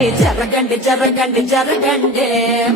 జరగండి జరగండి జరగండి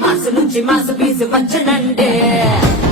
మాసు నుంచి మాసు పీసు పంచనండి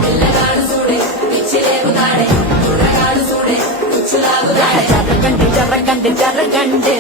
పిల్లగాడు చూడే పిచ్చిలేగుతాడే కుర్రగాడు చూడే కుచ్చులాగుతాడే జరగండి జరగండి జరగండి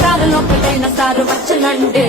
సారు లోపలైన సారు వచ్చనండి